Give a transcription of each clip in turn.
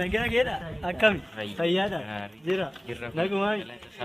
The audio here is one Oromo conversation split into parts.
Nagaa keedha akkami fayyaadha jira nagumaa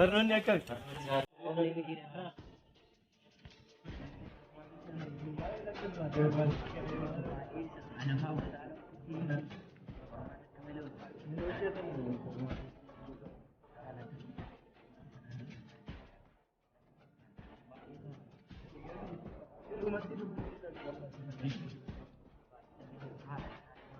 barnoonni akkami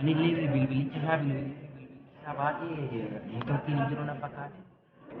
Ani illee bilbilicha baay'ee neetworkiin hin jiru na fakkaate.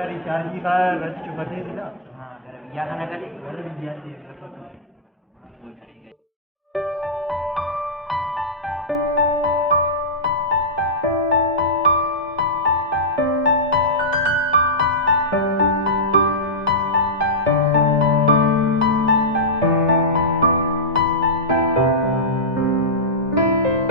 Tarii chaarjii fa'aa irratti cufatee jira. Gara biyyaa kana galee Warra biyyaatti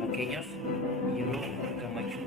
fakkeenyaaf yeroo gammachuu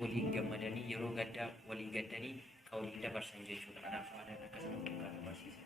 waliin gammadanii yeroo gaddaa waliin gaddanii kan waliin dabarsan jechuudha. Kanaaf waadaan akkasuma kan barsiisa.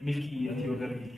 Milkii ati yoo garbi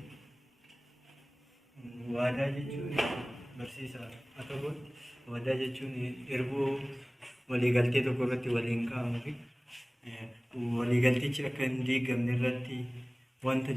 waadaa jechuun barsiisa akka godhu waadaa jechuun erboo waliigaltee tokko irratti waliin kaa'amu fi waliigaltichi akka hin diigamne irratti wanta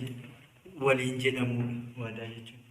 waliin jedhamu waadaa jechuudha.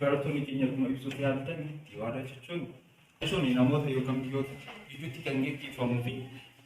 Barattoonni keenya akkuma ibsuuf yaaltan waadaa jechuun namoota yookaan biyyoota gidduutti kan gaggeeffamuu fi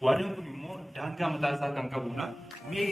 waadaan kun immoo daangaa mataa isaa kan qabudha. Mee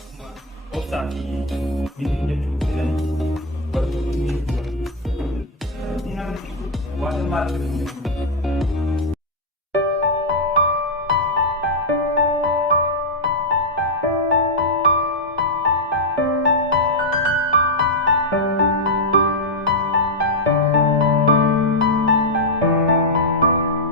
akkuma obsaa fi miidhagina jechuun barattoonni waadaan maal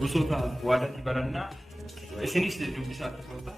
gosoota waadaatti barannaa isinis dubbisaa gosoota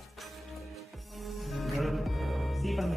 siifan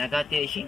nagaatee ishii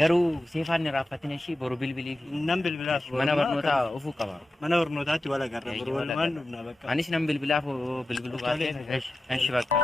garuu seefaan irraa uffatin ishii boru bilbilii fi Nan bilbilaaf. mana barnootaa ufuu qaba. Mana barnootaatti wal agarra. Walumaan dhufna bakka. Anis nan bilbilaaf bilbiluu baatee ishi bakka.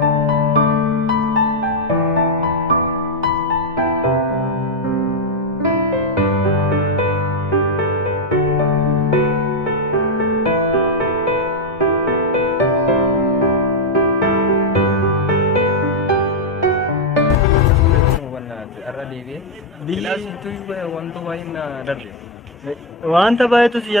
Wanta baay'eetu si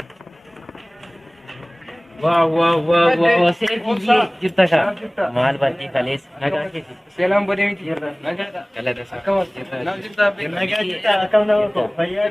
Wow, seefii jirta kaa maal baddee kaleessa nagaa keessa. Seelaan bodee miti jirra. Nagaa Galata akkamas jirta. Naam jirta abbee. nagaa jirta akkam nama koo fayyaa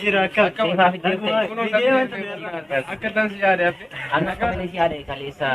jira akkam. Seefaa fi jirte. Akka tansi yaade abbee. Anna kamalee si yaade kaleessa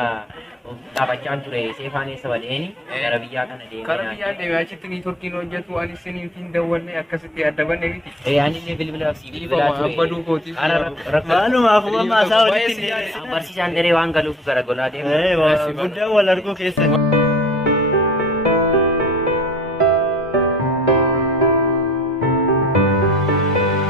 dhaabachaan ture seefaan eessa badeeni gara biyyaa kana deemee. Kara biyyaa deemee achitti ni turkiin hojjetu anis siniin fi dawwanne akkasitti adda banne miti. Ani illee bilbilaaf si bilbilaa ture. Abbaduu kootiif. Maalumaaf uumamaa isaa walitti hin deebisu. Barsiisaan daree waan galuuf gara golaa deema. Guddaan wal arguu keessan.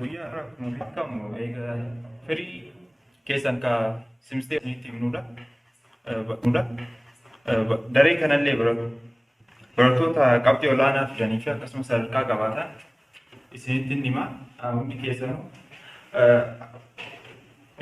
Guyyaa irraa akkuma beekamu egaa firii keessan ka simstee isinitti himnuudha. Daree kanallee barattoota qabxii olaanaa fidanii fi akkasumas sadarkaa qabaatan isinitti hima. Hundi keessanuu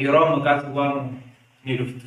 yeroo maqaa isin waamu ni dhuftu.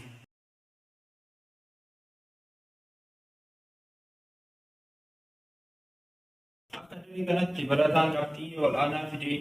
Akka daree kanatti barataan qabxii olaanaa fidee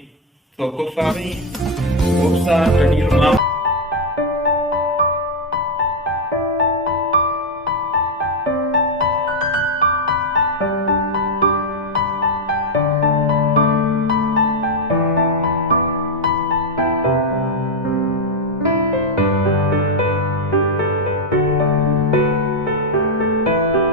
tokkoffaa fi obsaa kan hirmaa.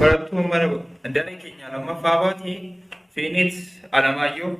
Barattuu mana daree keenya lammaffaa baatee Feenet Alamaayyoo.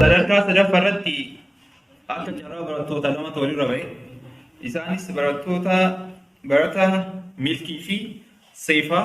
Sadarkaa sadaffaa irratti akka carraa barattoota lamatu walirra ba'e. Isaanis barataa Milkii fi Seefaa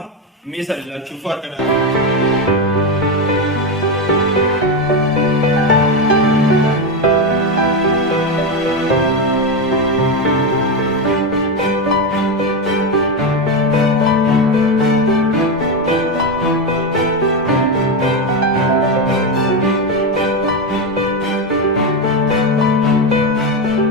meeshaa ilaachuuf argama.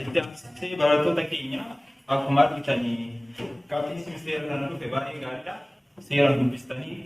Itti aansitee barattoota keenya akkuma argitanii qabxiin simsteera kana dhufe baay'ee gaariidha. Seeraan dubbistanii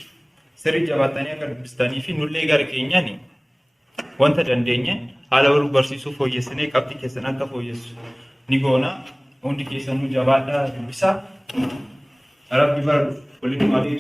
sirrii jabaatanii akka dubbistanii fi nullee gara keenyaan wanta dandeenye haala baruu barsiisuu fooyyessinee qabxii keessan akka fooyyessu ni goona. Hundi keessanuu jabaadhaa dubbisaa. Rabbi bara waliin malee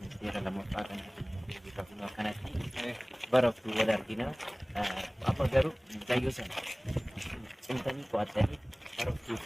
ministeera lammaffaa kana beekamu akkanatti baraftuu wal argina. Amma garuu gayyoo sana cimtanii qo'attanii baraftuu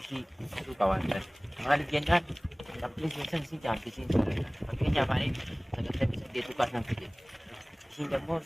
ishii ibsituu qabaatan. Maaliif jennaan qabxiin keessan isin caalchisiin jira. Fakkeenyaaf ani 98 tuqaa fide. Isin immoo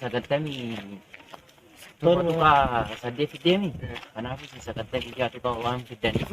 98 fideemi. Kanaafuu isin 96 tuqaa waan fidaniif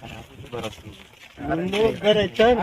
kanaafuu baraftuu. Immoo garachaan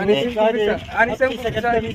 Ani san sagaltamii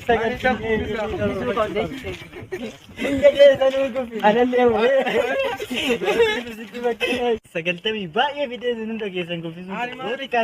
sagaltamii baay'ee fidee sun hunda keessan gubbisuu.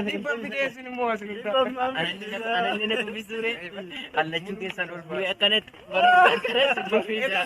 dhibba fidee sin immoo asirratti. Anani na kubbisuure allachuu keessan ol bu'ee akkanatti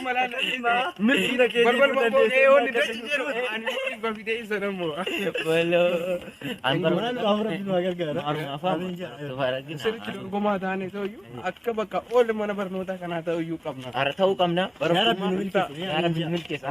barbaada. Mirgiina Balbal babboo eeyoon dachi jedhu ani dhibba fidee isa nammoo. Sirriitti dorgomaa taane ta'uyyuu akka bakka oolli mana barnootaa kanaa ta'uyyuu qabna. Ara ta'uu qabna. Rabbiin milkeessa.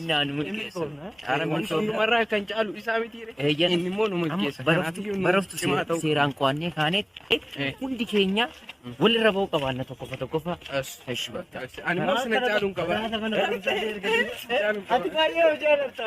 Innaan milkeessa. Hundumarraa kan caalu isaa mitiire. Inni immoo nu milkeessa. Baraftu seeraan qo'annee kaanetti hundi keenya walirra ba'uu qabaanna tokkofa. Ani immoo sina caaluun qaba. Ati baay'ee jaalatta.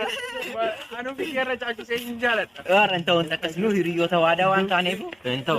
Ani ofii irra caalchisee hin jaaladha. Waaran ta'uun akkas nu hiriyoota waadaa waan taaneef hin ta'u.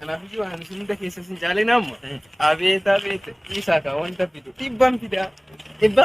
Kanaaf iyyuu ani sun hunda keessa sin caalee naamma. Abeet isaa kaa wanta fidu. Dhibban fidaa. Dhibba.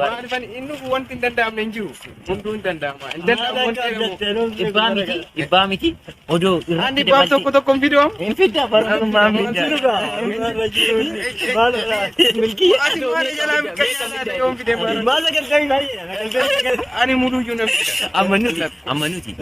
Maalifan inni wanti hin danda'amne hin jiru. Hunduu hin danda'ama. Hin danda'amu wanti jedhamu. Dhibbaa miti. Odoo Ani dhibbaaf tokko hin fidu. hin fidda barummaa fidda. Ati maal jalaa miqqayyaalaa yoon fide ani muluyyuu nan fida. Amma nuti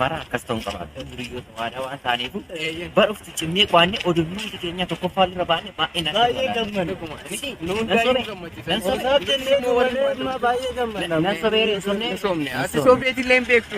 mara akkas ta'uu qabaata. Hiriyoota waadaa waan taaneef baroftu cimnee qo'annee oduu hundi keenya tokkoffaa irra baanee baay'ee na nan sobeere hin sonne. Ati soobeetillee hin beektu.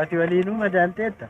Ati waliinuu madaanteetta.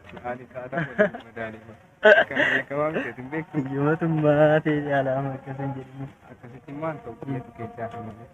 Yoo ta'e jaalama akkasan jedhamu. Akkasitti maal ta'u biyyeetu keessaa malee.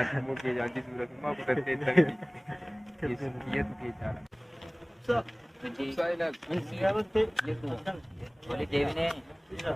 Ati immoo keessaa jisuudhatummaa fudhattee ta'e biyyeetu keessaa. Wali deebinee jirra.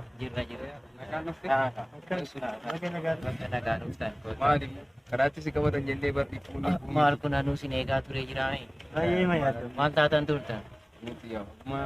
Maaliif karaatti si qabatan jennee barreeffamuun Maal kun anuu sin eegaa ture jira. Baay'ee mayyaadha. Maal taatan turtan? nuti amma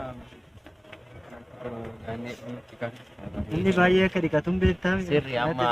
Inni baay'ee akka dhiqatuun beektaa. Sirri amma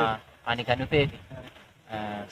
ani kan dhufeef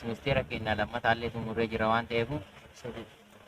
ministeera keenya lammataallee xumurree jira waan ta'eef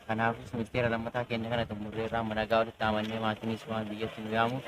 kanaafuu ministeera lammataa keenya kana xumurree irraa mana gaa walitti amannee maatiinis waan biyyatti nu yaamu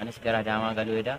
anis gara Adaamaa galuudha.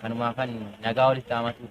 Kanumaa kan nagaa walitti amatu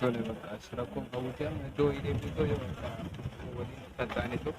tole bakka rakkoon qabuuti amma iddoo hidhee iddoo waliin tattaanitu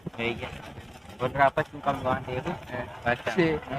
wal raafachuu qabnu waan ta'eef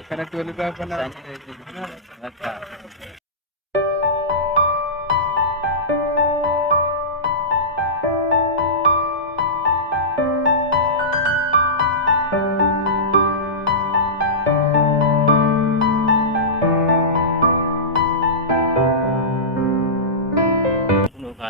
akkanatti wal raafannaa bakka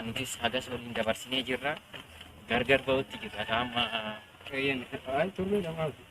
nutis hagas waliin dabarsinee jirra. Gargar ba'utti jirra. Amma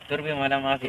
torbe malamaa fi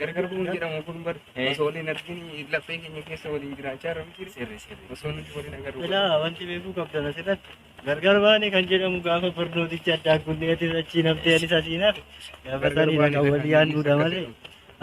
gargar bu'uun jedhamu kun bar osoo waliin arginu laphee keenya keessa waliin jiraachaa jirra. sirri osoo nuti waliin agarru. Ilaa wanti beekuu qabdan asirratti Gargar baane kan jedhamu gaafa barnootichi addaa kunneetis achii nafteenis asiinaaf gaafa sanii dhaqa walii yaadduudha malee.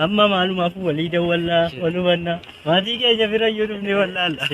Amma maalumaafuu walii dawwallaa walubannaa maatii keenya bira iyyuu dhufnee wallaalla.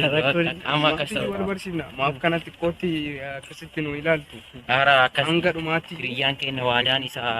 Amma akkas ta'u. Wal barsiifna. Maaf kana xiqqootti akkasitti nu ilaaltu. Haara akkas Hanga dhumaatti. hiriyyaan keenya waadaan isaa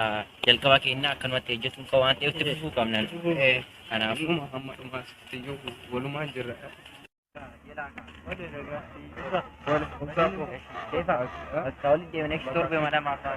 jalqaba keenya akkanumatti hojjetuun kan waan ta'eef itti fufuu qabna. Kanaafuu Amma hamma dhumaatti iyyuu walumaan jirra. waliin deemnee next torbe mana maasaa.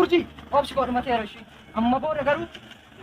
Urjii obsi godhumateera ishee amma booda garuu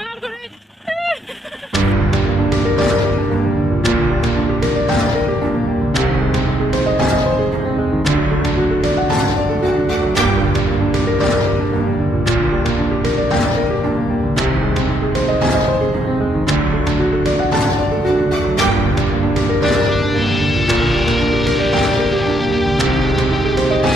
Maal godhe?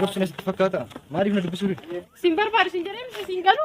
Robsinis itti fakkaata. Maaliif na dubbisuu dide? Sin barbaadu sin jedhee sin galu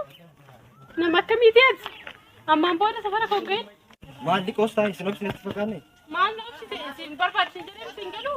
nama akkamiiti ati? Ammaan booda safara koo ga'e Maalli qoostaa isin robsinis itti fakkaanne? maal na obsite sin barbaadu sin jedhee sin galu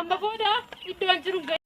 amma booda iddoo hin jiru ga'e.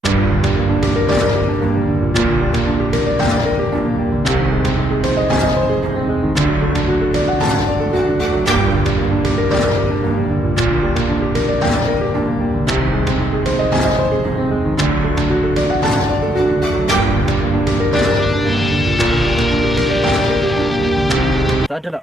Tajaajila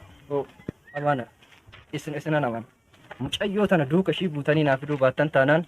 amaana isinan aman mucayyoo tana duuka ishii buutanii naaf fiduu baattan taanaan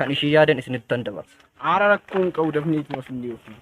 kan ishii yaadan isinitti tan dabarsa. Aara rakkoon qabu dafnee itti ofillee ofii.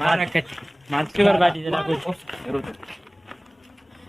Maal akkatti? Maaltu barbaade jalaa gochuu? Yeroo tokko.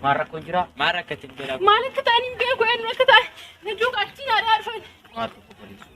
Maal rakkoon jira? Maal akkatti jalaa gochuu? Maal akka ta'an hin beeku eenyu akka ta'an na duuka achi yaadaa dhufan. Maal tokko qoleessu?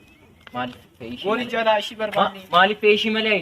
Maaliif fe'ii ishii Gooli malee? jalaa ishii barbaadne. Maaliif fe'ii ishii malee?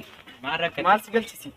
Maal rakkatti? Maal si galchisi?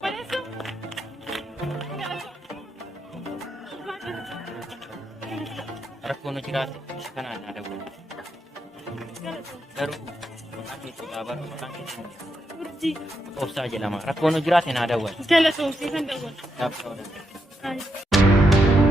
Malesso. Rakkoon jiraate isa kanaan haa dawwalu. Garuu maqaan keetti baabara maqaan keetti Urjii. obsaa jedhama. Rakkoon jiraate naa dawwalu. Galatoomsiisan dawwala. Gaaf ta'uu danda'a. Ani.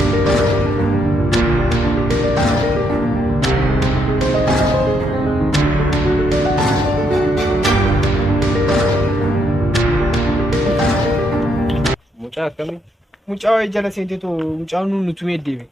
Mucaa akkamii? Mucaa wayii jala seenteetu mucaan nuun nutumee deeme.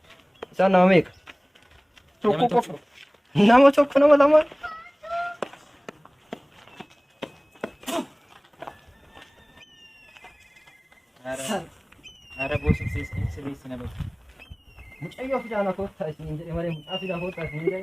Isaan nama meeqa? Tokko qofa. Nama tokko nama lama. Haadha boosisiisanii sirreessi na bakka. Mucayyoo fidaana koottaa isin jedhe malee mucaa fidaa koottaa isin jedhe.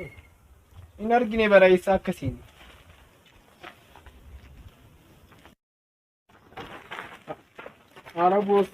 Hin argine baraayessaa akkasiin. Haara boos.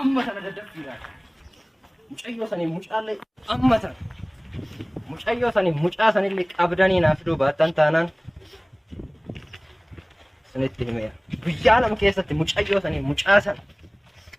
Amma sana daddaffiidhaan. Mucayyoo saniin mucaallee amma sana. Mucayyoo saniin mucaa sanillee qabdanii naaf fiduu baattan taanaan isinitti himeera. Guyyaa lama keessatti mucayyoo saniin mucaa sana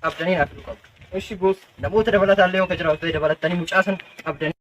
qabdanii naaf fiduu qabdu. Ishi boos. Namoota dabalataallee yoo jiraatu ta'e dabalattanii mucaa sana qabdanii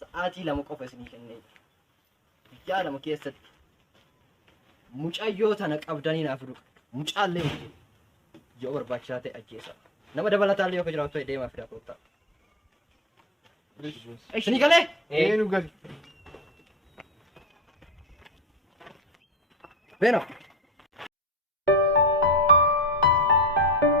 sa'aatii lama qofa isinii kennee. Guyyaa lama keessatti mucayyoo tana qabdanii naaf fiduu qabdu. Mucaallee yoo barbaachisaa ta'e ajjeesa. Nama dabalataallee yoo jiraatu ta'e deemaa fidaa koottaa. Isinii galee? Eenu gali. Beena.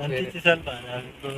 Wantichi salphaadhaaf kun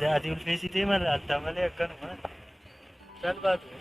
sa'aatii ulfeessitee mallaaltaa malee akkanuma salphaatu.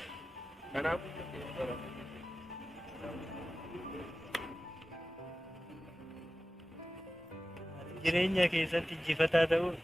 Jireenya keessatti injifataa ta'uun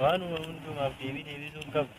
waanuma hundumaaf deebii deebisuu qabdu.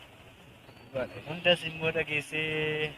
Hundas immoo dhageessee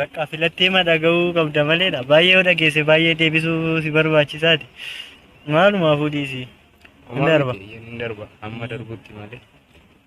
bakka filattee dhaga'uu qabda maleedha. Baay'ee yoo dhageesse baay'ee deebisuu si barbaachisaati. Maalumaafuu dhiisi. Hin darba. Hin darba. Amma darbutti malee.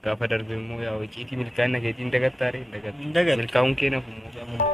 Gaafa darbe immoo yaa icciitii milkaa'ina keetiin dagattaare hin dagatta. Hin dagatta. Milkaa'uun kee nafu immoo.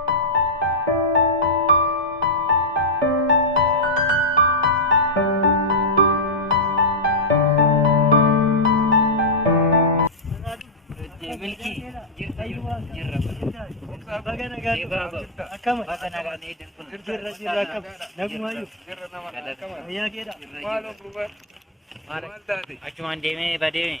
Achumaan deemee badeeme.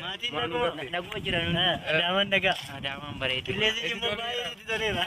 Maatiin Naguma jiran adaaman dhagaa. adaamaan bareedu. Qilleensi immoo baay'ee itti toleera.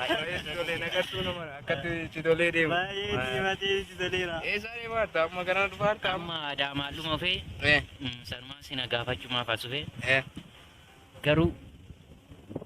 Tolee nagattuu nama akkatti itti tolee deema. Baay'ee diimatee itti toleera. Eessa deemaata amma kana dhufaarta amma. Amma adaamaa luma fee sanumaan sina gaafachumaaf as dhufe Eh. garuu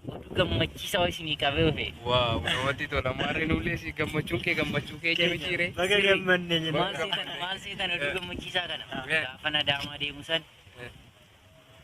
oduu gammachiisaa isinii qabee dhufe. Waaw namatti tola maarree nullee si gammachuu kee jabitiire. Baga gammanne Maal seetan oduu gammachiisaa kana gaafan adaamaa deemu san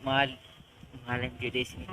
maalan jedhee isinii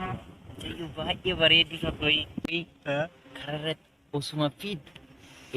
mucayyoo baay'ee bareeddu tokko kararratti osuma fiid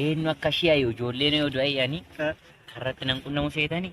eenyu akka ishee ayu ijoolleen yoo du'ayyanii karratti nan qunnamu seetanii.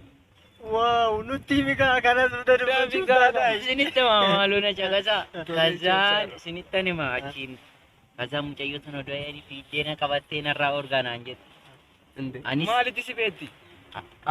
Waaw nutti mikaa kanas bida dubbachuu taadha. Isinitti maaloo na caqasaa. Kazaan isinitti nima achiin. Kazaan mucayyoo sana du'ayyanii fiiddee na qabattee narraa orgaanaan jette. Anis Maalitti si beetti?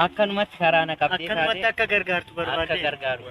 akkanumatti karaa na qabdee Akkanumatti taate akka gargaartu akka barbaadde. gargaaru.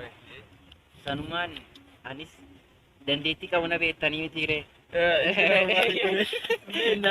Sanumaan anis dandeettii qabu na beektanii mitiiree.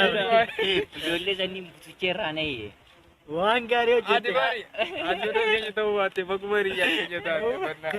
Ijoollee sanii butucheerraa na eeyye. Waan gaarii Ati hojjette. bari. Ati oduu keenya ta'uu baatte bakkuma hiriyaa keenya taate bannaa.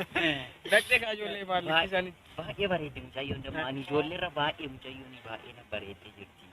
Dhaqxee kaajollee maallaqi isaanii. Baay'ee bareedde mucayyoon damma ani ijoolleerra baay'ee mucayyoon baay'ee na bareeddee jirti.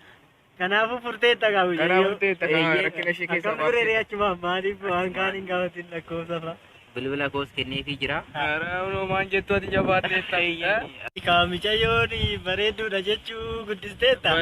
Kanaafuu furteetta qabu. Karaa murteetta rakkina ishee keessa Akkam turee achuma maaliif waan kaan hin gaafatin lakkoofsa fa'a. Bilbila koos kenneefii jira. Karaa maan jettu ati jabaatteetta. Kaamicayyoon bareedduudha jechuu guddisteetta.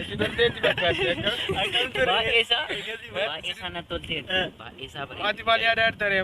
Itti tolteetti fakkaatti akka. Akkam ture. Baay'ee isaa natti tolteera. Baay'ee isaa Ati bareedde. maal yaada artare?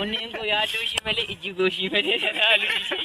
Onneen koo yaaddoo ishii malee ijji koo ishii malee dhagaalu ishee.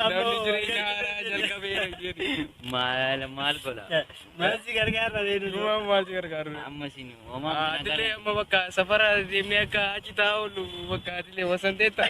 Namni jireenya haaraa jalqabeera jedhi. Maal godha? Maal si gargaara reedu? Dhumaan maal si gargaaru? Amma isin homaa Atilee amma bakka safara deemnee akka achi taa'u bakka atilee wasanteetta.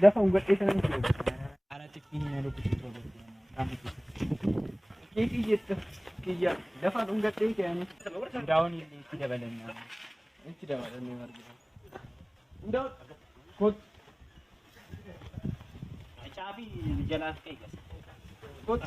Dafa unggadhee sana miti. Keekii jettu kiyya dafa unggadhee ka'anii. Daawwan illee itti dabalannaa. Itti dabalannee argina. Hundaan kot Caabii jalaaf eegas. kot.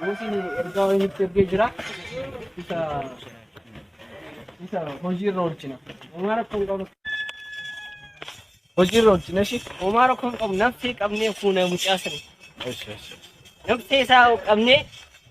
Gosi ergaa wayinitti ergee jira. Isa hojiirra oolchina. Omaara kun qabu. Hojiirra oolchina shi. Omaara kun qabu naftii qabnee fuunee mucaa sirri. Naftii isaa qabnee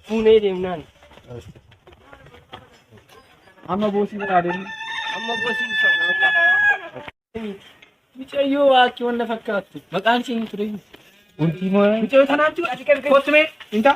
fuunee deemnaan. Amma boosii biraa deemu. Amma gosi isaa Mucayyoo waakii wanta fakkaattu. Maqaan ishee hin ture. ultimaa. Mucayyoo tanaatu ati kottume inta.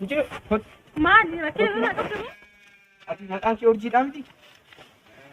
Mucayyoo kot. Maali rakkeessa naa qabdu? Ati maqaan kee urjiidhaa miti.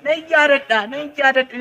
Nan yaadadha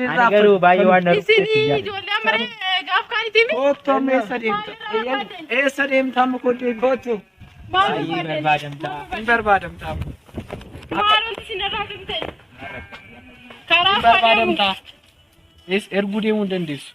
irraa. Garuu baay'ee waan Isinii ijoollee amaree gaaf kaanitiin Kottu amma eessa deemta? Eessa deemta amma kottee kottu? maal barbaadamtaa. Hin barbaadamtaa. Maalolti sinirraa dhumte? Karaa Hin barbaadamtaa. Erguu deemuu hin dandeessu.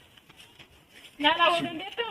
Naalaa hoo dandeettu?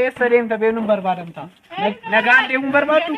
Eessa deemta beenuun barbaadamtaa? Nagaan deemuu barbaaddu?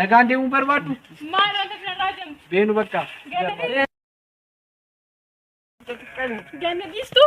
Nagaan deemuu barbaaddu? Maalolti sinirraa dhumte? Beenu bakka. Ganna dhiistu?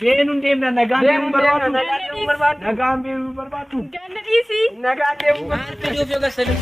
Beenuun deemna nagaan deemuu barbaaddu? deemuu barbaaddu? Nagaan deemuu barbaaddu? Ganna dhiisii? Nagaan deemuu barbaaddu?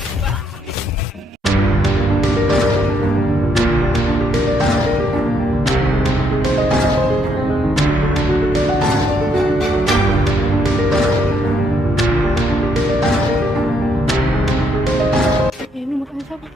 Eenyu maqaan isaa kun?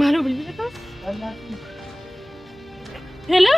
Maaloo bilbila taas? Hello?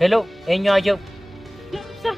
Hello, eenyu haa jedhu? Obsa.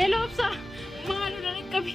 Hello obsa. Maaloo na dhaqqabi.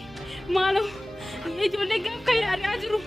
Maaloo ijoollee gaaf kan yaadaa jiru.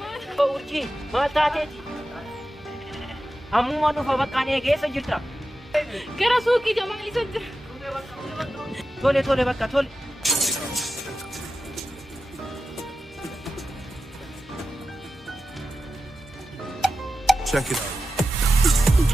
Maaloo. Urjii, maal taateeti? Ammuma dhufa bakka ani eegeessa jirta. Gara suuqii Jamaalii san jira. Tole bakka tole. Check it out.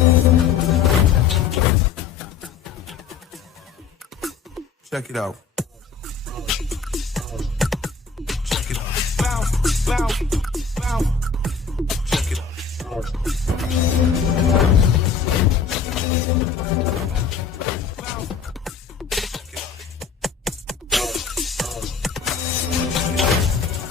Check it out. Check it out. Bounce, bounce, bounce. Check it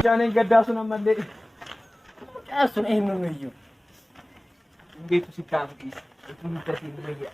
Jangan gadas nama dek. Asun nuyu. Begitu si kampis. Itu minta sini lagi.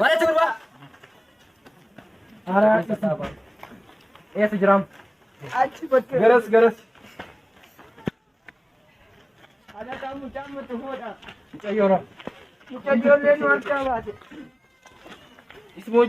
Mana tu Pak? Arah apa? Sejeram. Garas garas. Ada tamu tuh hoda. Mucha llora. Mucha llora nu apa? Ismo